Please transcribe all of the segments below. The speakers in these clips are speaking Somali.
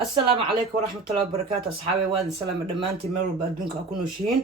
السلام عليكم ورحمة الله وبركاته أصحابي وادي السلام دمانتي ميل walba adduunka ku nooshihiin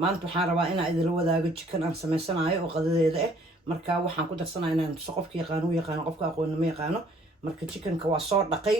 maanta waxaan rabaa inaan idin wadaago chicken aan sameysanayo oo qadadeeda ah marka waxaan ku darsanayaa inaan qofka yaqaan qofka aqoon ma yaqaano marka chickenka waa soo dhaqay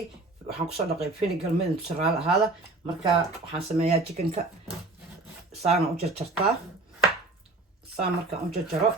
waxaan ku soo dhaqay vinegar mid siraal ahaada marka waxaan sameeyaa chickenka saana u jarjartaa saan marka u jarjaro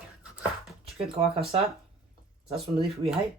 chickenka waa kaasa saas uu nadiif u yahay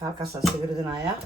halkaas aan sawirinayaa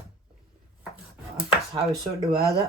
أصحابي سودو هذا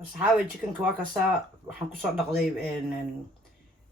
أصحابي الجيكن كواكاسا وحن كسر نقضي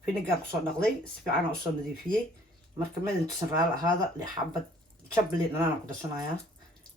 فينيجر كسر نقضي سبعنا أصلا ذي فيه مركمل انتصر على هذا لحبة شبلي أنا كنت صنايا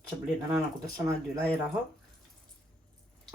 شبلي أنا كنت صنايا دولاي راهو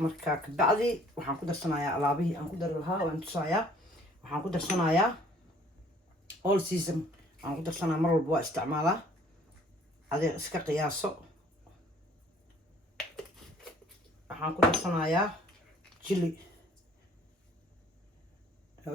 marka kabacdi waxaan ku darsanayaa alaabihii aan ku dari lahaa waan tusayaa waxaan ku darsanayaa all season aan ku darsanaa mar walba waa isticmaalaa adiga iska qiyaaso waxaan ku darsanayaa chili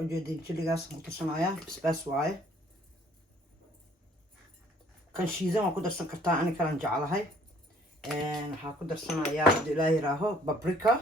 ujeedin chiligaas aan ku darsanayaa basbaas waaye kan shiidan waa ku darsan kartaa ani kalan jeclahay waxaan ku darsanayaa haddii ilaa yiraaho babrika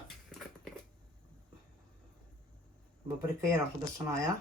yaraan ku darsanayaa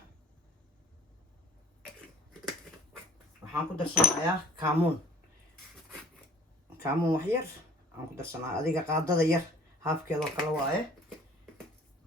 waxaan ku darsanayaa kaamuun wax yar aan ku darsanaa adiga qaadada yar haafkeedoo kale waaye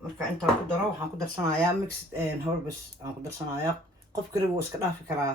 marka intaan ku daro waxaan ku darsanayaa mixed herbs aan ku darsanayaa qofkii raba wuu iska dhaafi karaa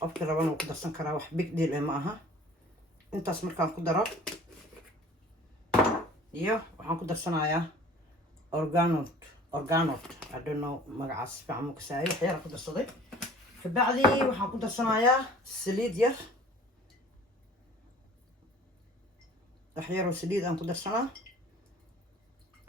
qofkii rabana wuu ku darsan karaa wax big deal ma aha intaas markaan ku daro iyo waxaan ku darsanayaa organot I don't know magacaas fiican ma kasaayo wax yar ku darsaday kabacdi waxaan ku darsanayaa saliid yar wax yar oo saliid aan ku darsanaa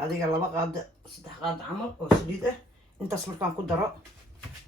adiga 2 qaado 3 qaado camal oo saliid ah intaas markaan ku daro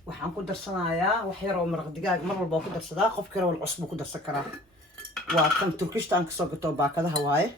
waxaan ku darsanayaa wax yar oo maraq digaag mar walba ku darsadaa qof kale wal cusub ku darsan karaa waa kan turkishta aan kasoo gato baakadaha waaye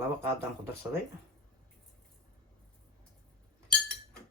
laba qaadaan ku darsaday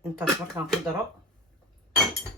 intaas markaan ku daro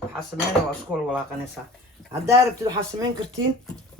waxaa sameynaya waa isku walaaqanaysaa haddaa rabtid waxaa sameyn kartiin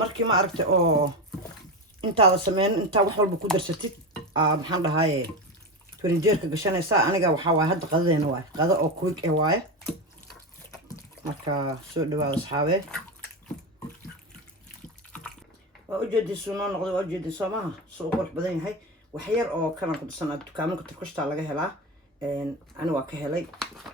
markii ma aragtay oo intaada sameyn intaa wax walba ku darsatid maxaan dhahaye frinjeerka gashanaysaa aniga waxaa waaye hadda qadadeena waaye qado oo quick eh waaye marka soo dhawaada asxaabe waa ujeedii suu noo noqday waa ujeedii soo maaha suu u qurux badan yahay wax yar oo kalan ku darsanaa dukaamanka turkushtaa laga helaa ani waa ka helay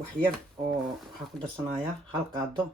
wax yar oo waxaa ku darsanayaa 1 qaado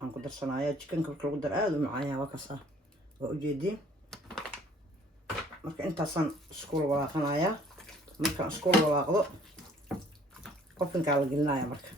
aan ku darsanayaa chickenka marka lagu daro aada u macaan yahay waa kaas ah waa ujeedii marka intaasaan isku walaaqanayaa markaan isku walaaqdo ovenkaa la gelinayaa marka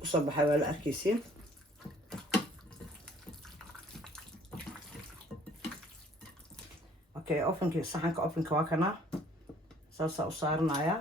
kusoo baxay waa la arkaysiin okay ovenkii saxanka ovenka waa kana saasaa u saaranayaa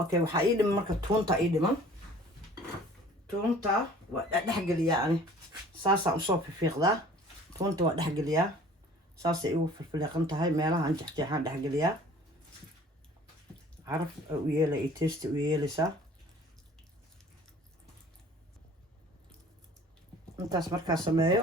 okay waxaa ii dhiman marka tuunta ii dhiman tuunta waa dhexgeliyaa ani saasaan usoo fiiqdaa tuunta waa dhexgeliyaa saasay igu filfiliiqan tahay meelaha aan jeexjeexaan dhexgeliyaa caraf u yeelay iyo taste u yeelaysaa intaas markaa sameeyo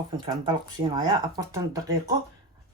ovenkan dalaq siinayaa 40 daqiiqo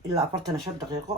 ilaa 45 daqiiqo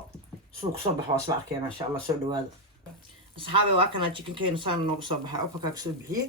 siduu kusoo baxo waa isla arkeena insha allah soo dhawaada asxaabi waa kana chickenkeena saan noogu soo baxay ovenkaa kasoo bixiyey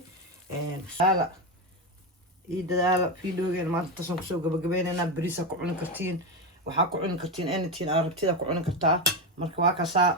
dadaala fiidoogeena maanta taasaan kusoo gabagabaynaynaa bariisa ku cuni kartiin waxaa ku cuni kartiin anything aa rabtida ku cuni kartaa marka waa kaasaa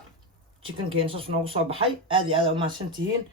chickenkeena saas noogu soo baxay aad iyo aad u mahadsantihiin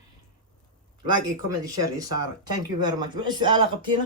like iyo comment iyo share iyo saara thank you very much wixii su-aalaha qabtiina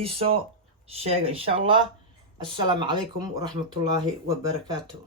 iisoo sheega insha allah assalaamu calaykum waraxmatullaahi wabarakaatu